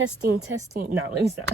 testing. No, let me stop.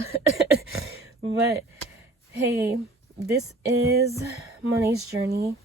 But hey, this is Monet's journey.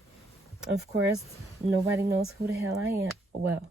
Of course, nobody knows who the hell I am. Well,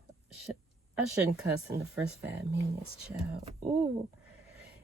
I shouldn't cuss in the first 5 minutes, child. Ooh.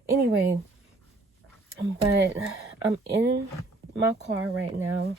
Anyway, but I'm in my car right now,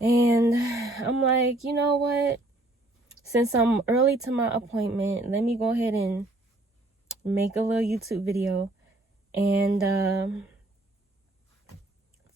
and I'm like, you know what? Since I'm early to my appointment, let me go ahead and make a little YouTube video. And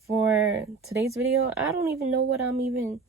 for today's video, I don't even know what I'm even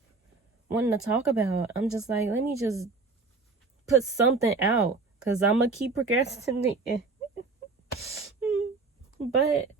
wanting to talk about. I'm just like, let me just put something out, because I'm going to keep procrastinating. But,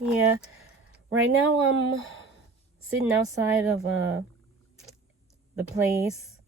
yeah. Right now, I'm sitting outside of the place.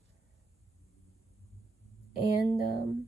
And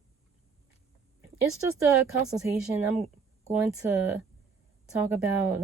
it's just a consultation. I'm going to talk about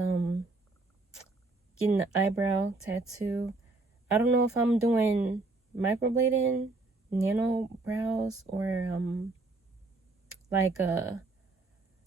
getting the eyebrow tattoo. I don't know if I'm doing microblading, nanobrows, or like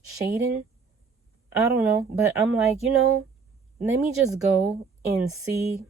shading. I don't know, but I'm like, let me just go and see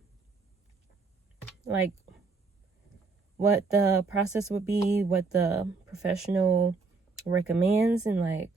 like what the process would be, what the professional recommends, and like,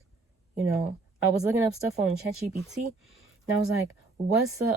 I was looking up stuff on ChatGPT, and I was like, what's a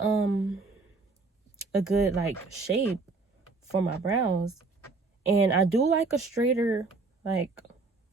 good like shape for my brows? And I do like a straighter like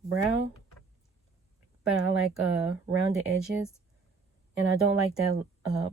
brow, but I like rounded edges, and I don't like that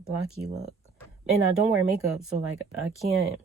blocky look. And I don't wear makeup, so like I can't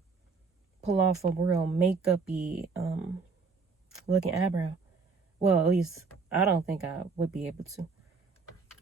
pull off a real makeup-y looking eyebrow. Well, at least I don't think I would be able to.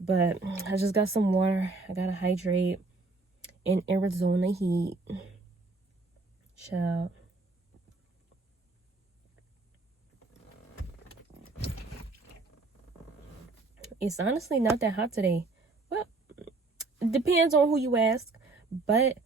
But I just got some water. I gotta hydrate in Arizona heat. Child. It's honestly not that hot today. Well, it depends on who you ask, but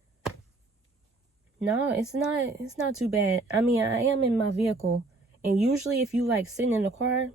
no, it's not too bad. I mean, I am in my vehicle, and usually if you like sitting in the car,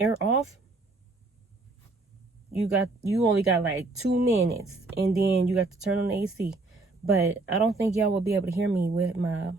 air off, you only got like 2 minutes, and then you got to turn on the AC. But I don't think y'all will be able to hear me with my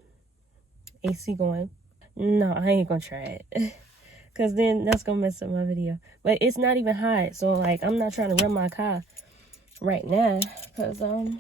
AC going. No, I ain't gonna try it. Cause then that's gonna mess up my video. But it's not even hot, so like I'm not trying to run my car right now, cause I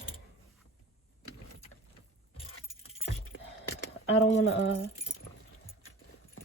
don't wanna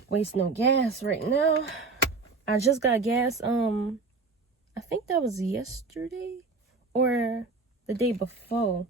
waste no gas right now. I just got gas I think that was yesterday or the day before.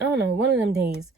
I don't know, one of them days.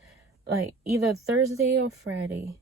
Like either Thursday or Friday.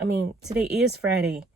I mean, today is Friday.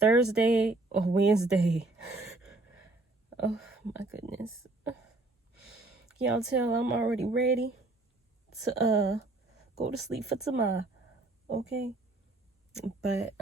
Thursday or Wednesday. Oh my goodness. Y'all tell I'm already ready to go to sleep for tomorrow. Okay? But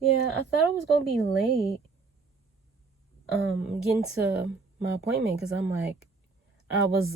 yeah, I thought I was gonna be late getting to my appointment, because I'm like, I was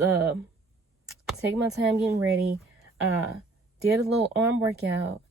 taking my time getting ready. Did a little arm workout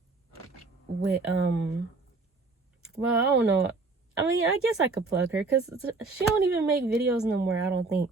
with well, I don't know. I mean, I guess I could plug her, because she don't even make videos no more, I don't think.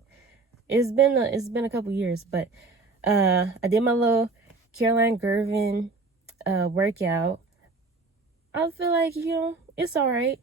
It's been a couple years, but I did my little Caroline Gervin workout. I feel like, it's all right.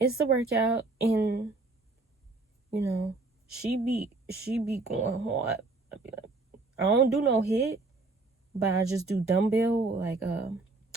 It's the workout, and she be going hard. I be like, I don't do no hit, but I just do dumbbell, like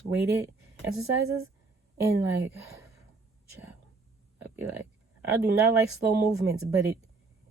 weighted exercises, and like, child, I'd be like, I do not like slow movements, but it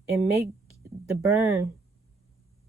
make the burn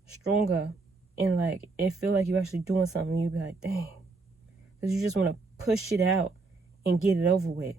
stronger, and like it feel like you actually doing something. You be like, dang, because you just want to push it out and get it over with,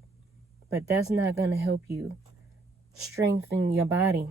but that's not gonna help you strengthen your body.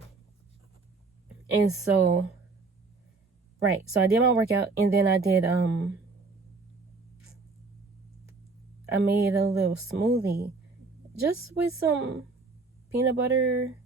And so, right, so I did my workout, and then I did I made a little smoothie just with some peanut butter,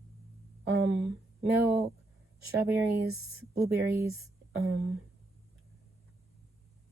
milk, strawberries, blueberries,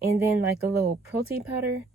and then like a little protein powder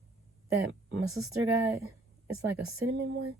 that my sister got. It's like a cinnamon one.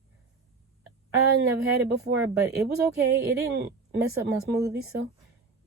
I never had it before, but it was okay. It didn't mess up my smoothie, so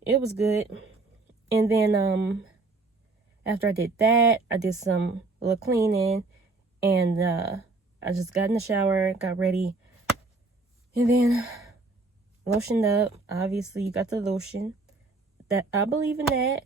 it was good. And then after I did that, I did some little cleaning, and I just got in the shower, got ready, and then lotioned up. Obviously, you got the lotion. That I believe in that.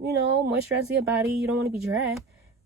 You know, moisturize your body. You don't want to be dry,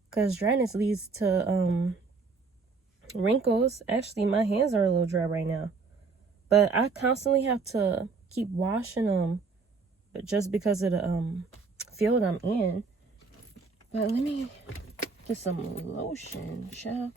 because dryness leads to wrinkles. Actually, my hands are a little dry right now, but I constantly have to keep washing them, but just because of the field I'm in. But let me get some lotion, child.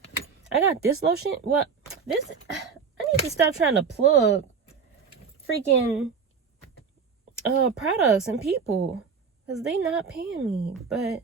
I got this lotion. What? This, I need to stop trying to plug freaking products and people, because they not paying me. But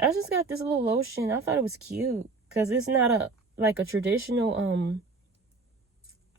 I just got this little lotion. I thought it was cute, because it's not a like a traditional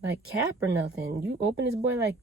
like cap or nothing. You open this boy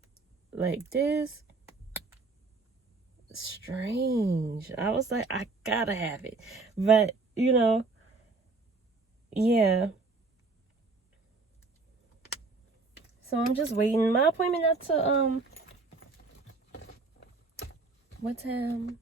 like this. Strange. I was like, I gotta have it. But you know, yeah. So I'm just waiting. My appointment not to what time?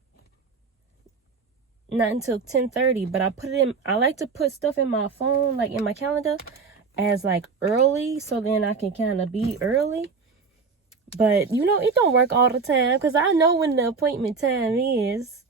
Not until 10:30, but I put it in. I like to put stuff in my phone, like in my calendar, as like early, so then I can kind of be early. But you know, it don't work all the time, because I know when the appointment time is.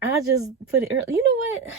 I just put it early. You know what?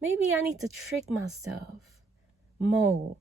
Maybe I need to trick myself more.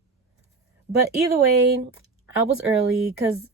But either way, I was early, because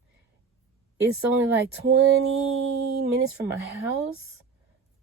it's only like 20 minutes from my house.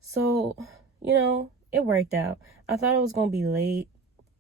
So, you know, it worked out. I thought I was going to be late,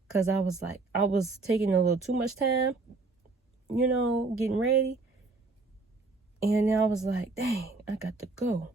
because I was taking a little too much time, you know, getting ready. And then I was like, dang, I got to go.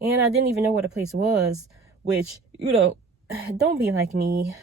And I didn't even know where the place was, which, you know, don't be like me.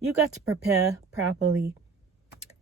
You got to prepare properly.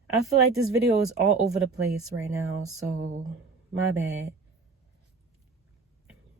I feel like this video is all over the place right now, so my bad.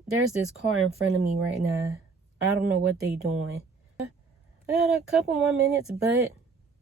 There's this car in front of me right now. I don't know what they doing. I got a couple more minutes, but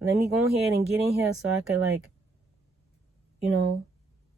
let me go ahead and get in here so I could, like, you know,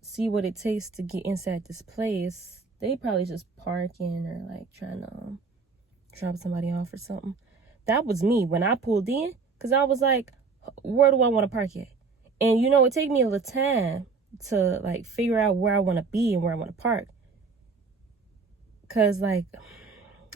see what it takes to get inside this place. They probably just parking or like trying to drop somebody off or something. That was me when I pulled in, because I was like, where do I want to park at? And you know, it take me a little time to like figure out where I want to be and where I want to park, because like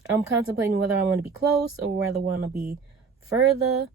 I'm contemplating whether I want to be close or whether I want to be further,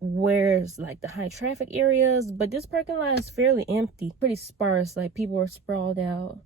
where's like the high traffic areas. But this parking lot is fairly empty, pretty sparse. Like people are sprawled out,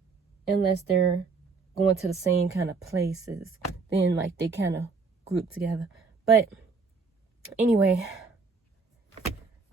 unless they're going to the same kind of places, then like they kind of group together. But anyway,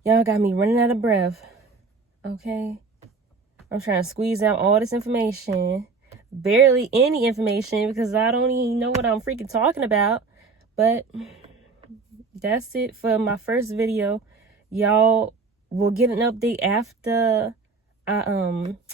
y'all got me running out of breath. Okay, I'm trying to squeeze out all this information, barely any information, because I don't even know what I'm freaking talking about. But that's it for my first video. Y'all will get an update after I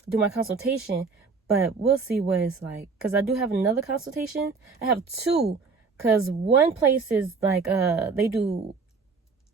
do my consultation, but we'll see what it's like, because I do have another consultation. I have two, because one place is like they do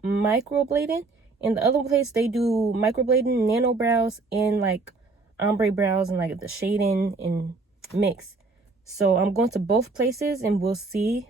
microblading, and the other place they do microblading, nano brows, and like ombre brows, and like the shading and mix. So I'm going to both places, and we'll see,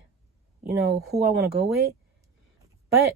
you know, who I want to go with. But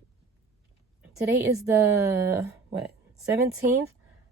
today is the 17th.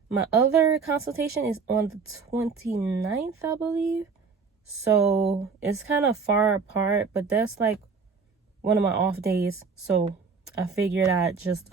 My other consultation is on the 29th, I believe. So it's kind of far apart, but that's like one of my off days. So I figured I'd just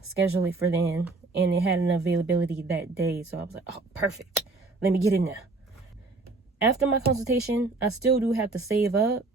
schedule it for then, and it had an availability that day. So I was like, oh, perfect. Let me get in there. After my consultation, I still do have to save up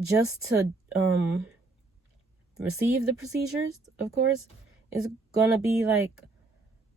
just to receive the procedures. Of course, it's gonna be like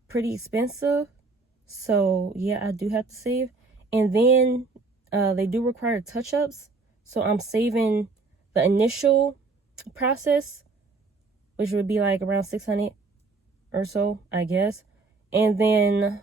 pretty expensive, so yeah, I do have to save. And then they do require touch-ups, so I'm saving the initial process, which would be like around $600 or so, I guess. And then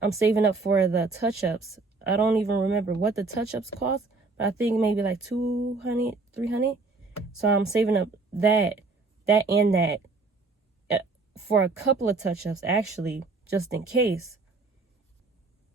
I'm saving up for the touch-ups. I don't even remember what the touch-ups cost, I think maybe like 200, 300. So I'm saving up that and that for a couple of touch-ups, actually, just in case.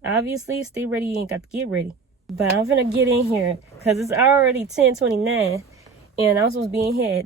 Obviously, stay ready, you ain't got to get ready. But I'm gonna get in here because it's already 10:29 and I'm supposed to be in here at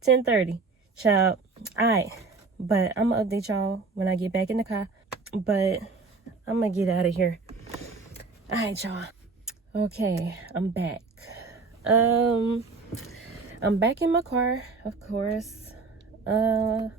10:30. Child, alright. But I'm gonna update y'all when I get back in the car. But I'm gonna get out of here. Alright, y'all. Okay, I'm back. I'm back in my car, of course. The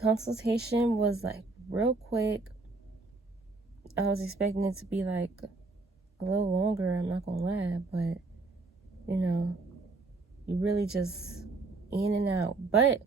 consultation was like real quick. I was expecting it to be like a little longer, I'm not gonna lie, but you know, you really just in and out. But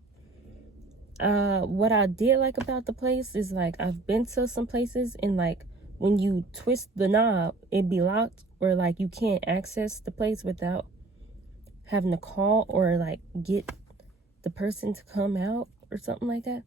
what I did like about the place is like I've been to some places and like when you twist the knob it be locked, or like you can't access the place without having to call or like get the person to come out or something like that.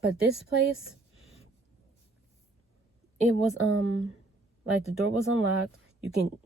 But this place, it was like the door was unlocked. You can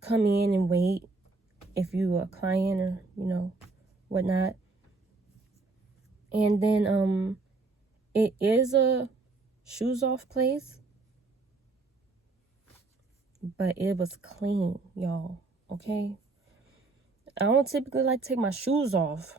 come in and wait if you a client or you know whatnot. And then it is a shoes off place, but it was clean, y'all. Okay, I don't typically like to take my shoes off,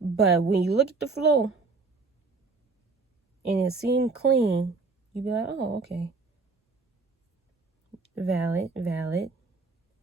but when you look at the floor and it seemed clean, you be like, oh, okay, valid,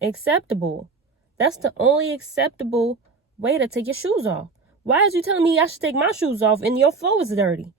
acceptable. That's the only acceptable way to take your shoes off. Why is you telling me I should take my shoes off and your floor is dirty?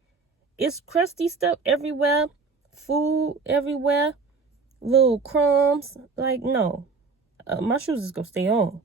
It's crusty stuff everywhere, food everywhere, little crumbs. Like, no, my shoes is gonna stay on,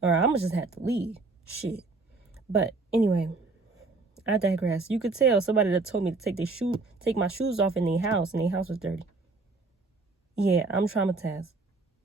or I'm gonna just have to leave. Shit. But anyway, I digress. You could tell somebody that told me to take my shoes off in their house, and their house was dirty. Yeah, I'm traumatized.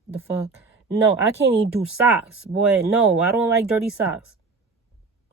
The fuck? No, I can't even do socks, boy. No, I don't like dirty socks.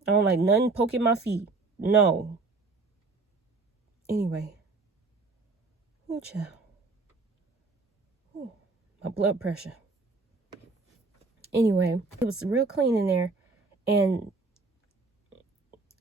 I don't like nothing poking my feet. No. Anyway. Ooh, child. Ooh, my blood pressure. Anyway, it was real clean in there, and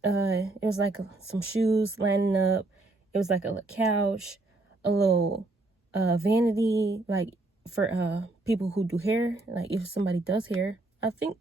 it was like some shoes lining up. It was like a little couch, a little vanity, like for people who do hair. Like if somebody does hair, I think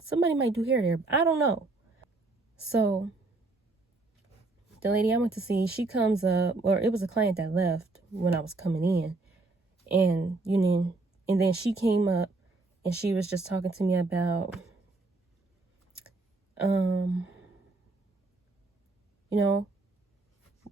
somebody might do hair there. I don't know. So the lady I went to see, she comes up, or it was a client that left when I was coming in, and and then she came up and she was just talking to me about you know,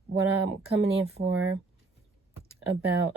what I'm coming in for, about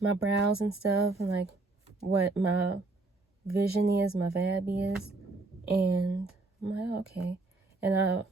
my brows and stuff, and like what my vision is, my VAB is. And I'm like, okay. And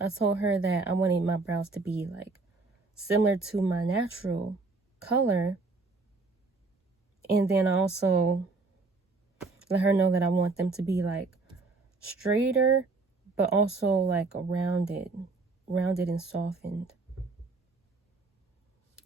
I told her that I wanted my brows to be like similar to my natural color. And then I also let her know that I want them to be like straighter, but also like rounded and softened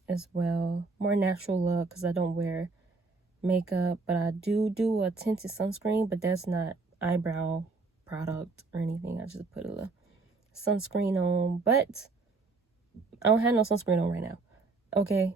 as well. More natural look, because I don't wear makeup, but I do a tinted sunscreen, but that's not eyebrow product or anything. I just put a sunscreen on, but I don't have no sunscreen on right now. Okay,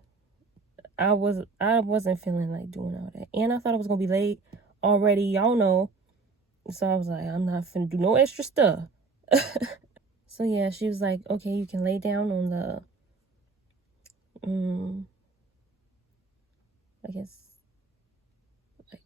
I wasn't feeling like doing all that, and I thought it was gonna be late already, y'all know. So I was like, I'm not finna do no extra stuff. So yeah, she was like, okay, you can lay down on the I guess, like,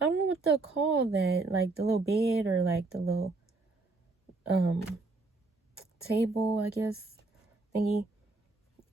I don't know what they'll call that, like the little bed or like the little table, I guess, thingy.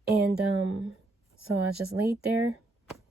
And so I just laid there,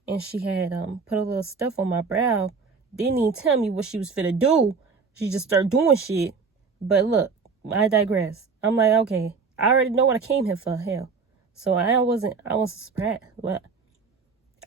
and she had put a little stuff on my brow. Didn't even tell me what she was finna do. She just started doing shit. But look, I digress. I'm like, okay, I already know what I came here for, hell. So I wasn't surprised. Well,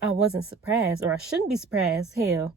I wasn't surprised, or I shouldn't be surprised, hell.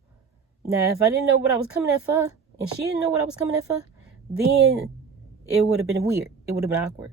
Now, if I didn't know what I was coming at for, and she didn't know what I was coming at for, then it would have been weird. It would have been awkward.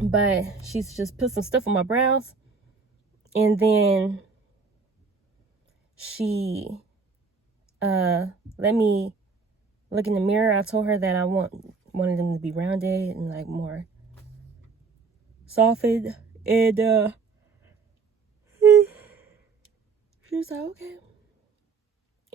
But she's just put some stuff on my brows, And then she let me look in the mirror. I told her that I wanted them to be rounded and like more softened. And she was like, okay.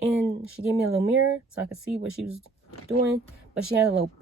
And she gave me a little mirror so I could see what she was doing. But she had a little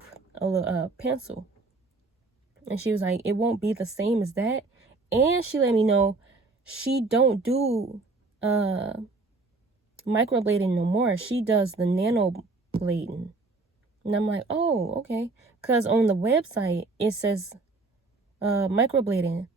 pencil. And she was like, it won't be the same as that. And she let me know she don't do microblading no more. She does the nanoblading. And I'm like, oh, okay. Because on the website, it says microblading.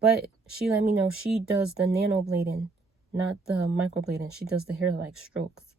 But she let me know she does the nanoblading, not the microblading. She does the hair-like strokes.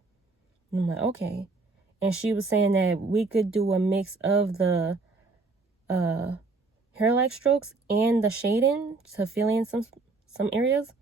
And I'm like, okay. And she was saying that we could do a mix of the hair-like strokes and the shading to fill in some areas.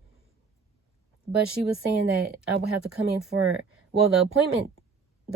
But she was saying that I would have to come in for, well, the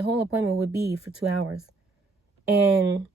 whole appointment would be for 2 hours. And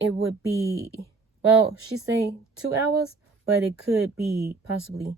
it would be, well, she say 2 hours, but it could be possibly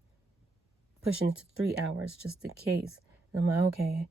pushing it to 3 hours just in case. And I'm like, okay,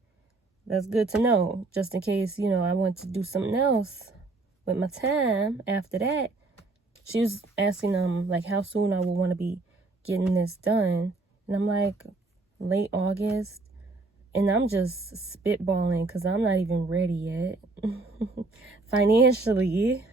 that's good to know. Just in case, I want to do something else with my time after that. She was asking like how soon I would want to be getting this done. And I'm like, late August. And I'm just spitballing because I'm not even ready yet. Financially,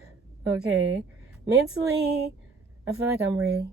okay. Mentally, I feel like I'm ready.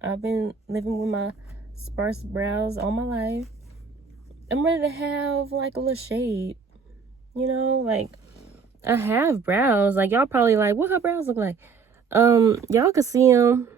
I've been living with my sparse brows all my life. I'm ready to have like a little shape. Like I have brows. Like y'all probably like, what her brows look like? Y'all could see them.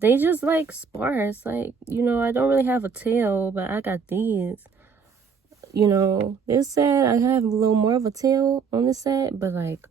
They just like sparse. Like, I don't really have a tail, but I got these. This side I have a little more of a tail on this side, but like,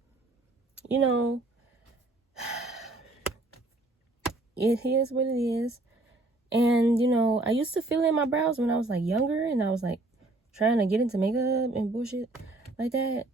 it is what it is. And, I used to fill in my brows when I was like younger and I was like trying to get into makeup and bullshit like that.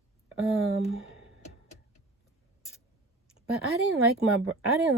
But I didn't like it. I didn't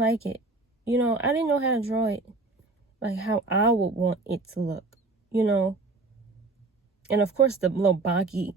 know how to draw it like how I would want it to look, And of course the little boxy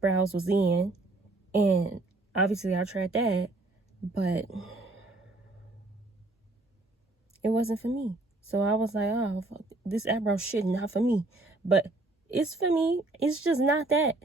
brows was in, and obviously I tried that, but it wasn't for me. So I was like, oh, fuck, this eyebrow shit not for me. But it's for me. It's just not that,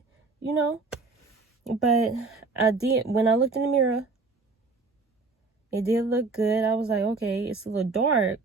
But I did, when I looked in the mirror, it did look good. I was like, okay, it's a little dark.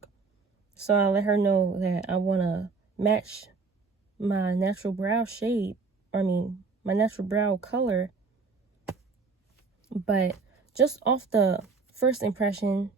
So I let her know that I want to match my natural brow shape. My natural brow color. But just off the first impression,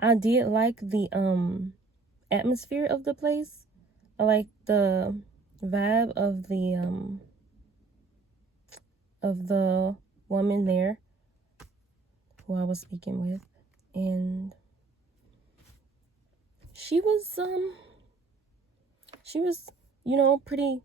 I did like the atmosphere of the place. I like the vibe of the woman there who I was speaking with, and she was pretty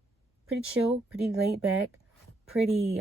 chill, pretty laid back, pretty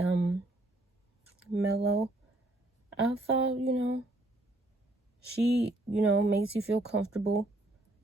mellow. I thought, she, makes you feel comfortable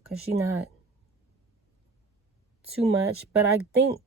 because she's not too much. But I think,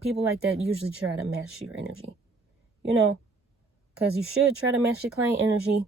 people like that usually try to match your energy, because you should try to match your client energy.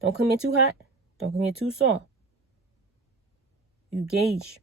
Don't come in too hot. Don't come in too soft. You gauge.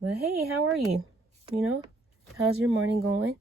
But hey, how are you? How's your morning going?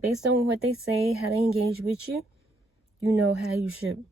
Based on what they say, how they engage with you, how you should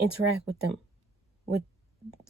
interact with them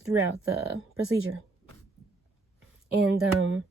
throughout the procedure. And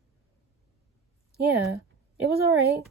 yeah, it was all right.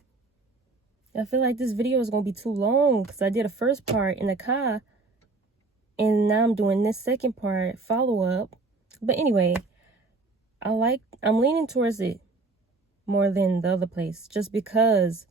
I feel like this video is going to be too long because I did a first part in the car and now I'm doing this second part follow-up. But anyway, I'm leaning towards it more than the other place just because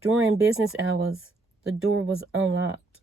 during business hours the door was unlocked.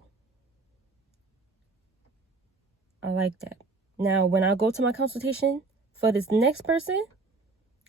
I like that. Now when I go to my consultation for this next person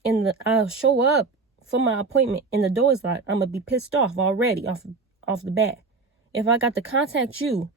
and I'll show up for my appointment and the door is locked, I'm gonna be pissed off already off the bat. if I got to contact you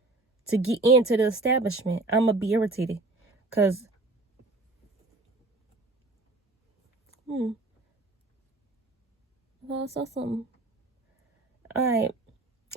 to get into the establishment, I'm going to be irritated. Because, I saw something. Alright,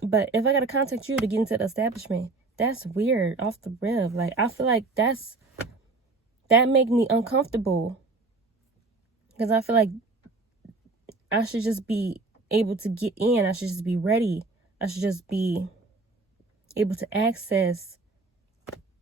but if I got to contact you to get into the establishment, that's weird off the rib. Like, I feel like that make me uncomfortable. Because I feel like I should just be able to get in. I should just be ready. I should just be able to access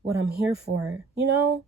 what I'm here for. You know?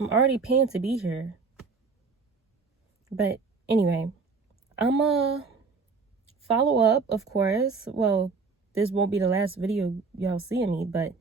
I'm already paying to be here. But anyway, I'm a follow up, of course. Well, this won't be the last video y'all seeing me, but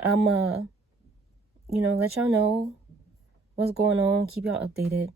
I'm let y'all know what's going on, keep y'all updated.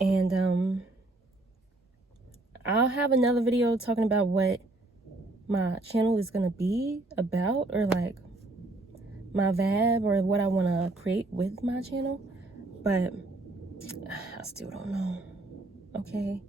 And I'll have another video talking about what my channel is gonna be about, or like my vibe, or what I want to create with my channel. But I still don't know. Okay,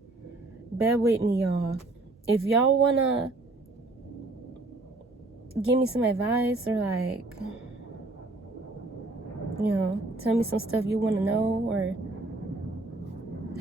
bear with me, y'all. If y'all wanna give me some advice, or like, tell me some stuff you want to know, or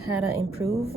how to improve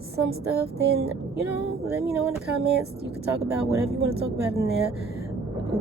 some stuff, then let me know in the comments. You can talk about whatever you want to talk about in there,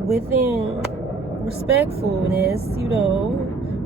within respectfulness,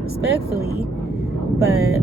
respectfully. But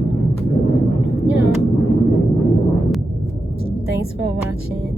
thanks for watching,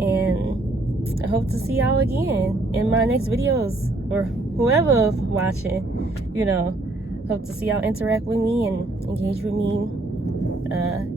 and I hope to see y'all again in my next videos, or whoever watching. Hope to see y'all interact with me and engage with me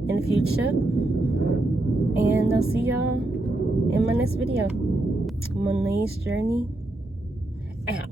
in the future. And I'll see y'all in my next video. Monet's Journey out.